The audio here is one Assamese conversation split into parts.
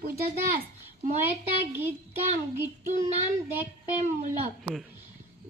পূজা দাস। মই এটা গীত গাম, গীতটোৰ নাম দেশ প্ৰেমমূলক।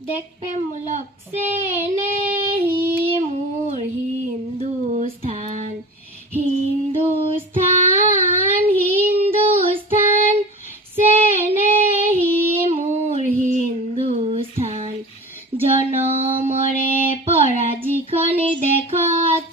দেশ প্ৰেমমূলক। চেনেহি মোৰ হিন্দুস্তান, হিন্দুস্তান, হিন্দুস্তান, চেনেহি মোৰ হিন্দুস্তান। জনমৰে পৰা যিখনি দেশত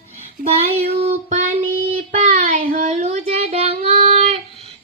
বায়ু পানী পাই হলো যে ডাঙৰ।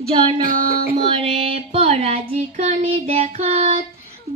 জনমৰে পৰা যিখনি দেশত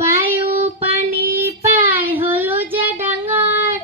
বায়ু পানী পাই হলো যে ডাঙৰ।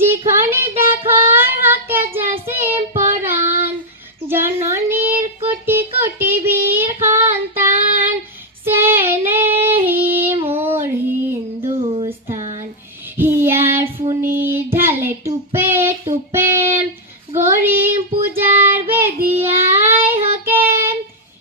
যিখনি দেশৰ হকে যাচিম পৰাণ, জননীৰ কোটি কোটি বীৰ সন্তান। চেনেহি মোৰ হিন্দুস্তান। হিয়াৰ ফুনি ঢালে টুপে টুপে, গৰিম পূজাৰ বেদিয়াই হকে।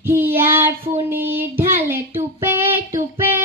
হিয়াৰ ফুনি ঢালে টুপে টুপে,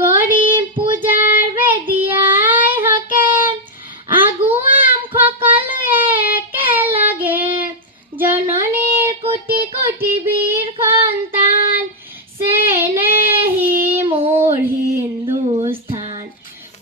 গৰিম পূজাৰ বেদিয়াই হকে। আগুৱাম সকলোৱে একেলগে, জননীৰ কোটি কোটি বীৰ সন্তান। চেনেহি মোৰ হিন্দুস্তান।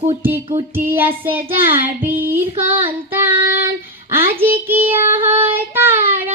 কোটি কোটি আছে যাৰ বীৰ সন্তান, আজি কিয় হয় তাৰ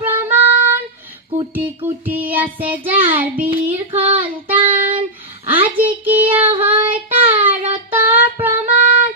প্ৰমাণ। কোটি কোটি আছে যাৰ বীৰ সন্তান, আজি কিয় হয় তাৰ প্ৰমাণ।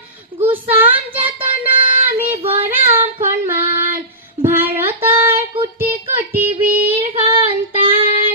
গুচাম যাতনা আমি বৰাম সন্মান, ভাৰতৰ কোটি কোটি বীৰ সন্তান।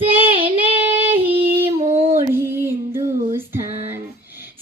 চেনেহি মোৰ হিন্দুস্তান,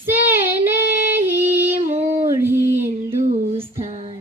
চেনেহি মোৰ হিন্দুস্তান,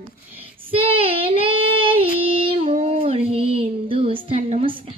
চেনেহি মোৰ হিন্দুস্তান। নমস্কাৰ।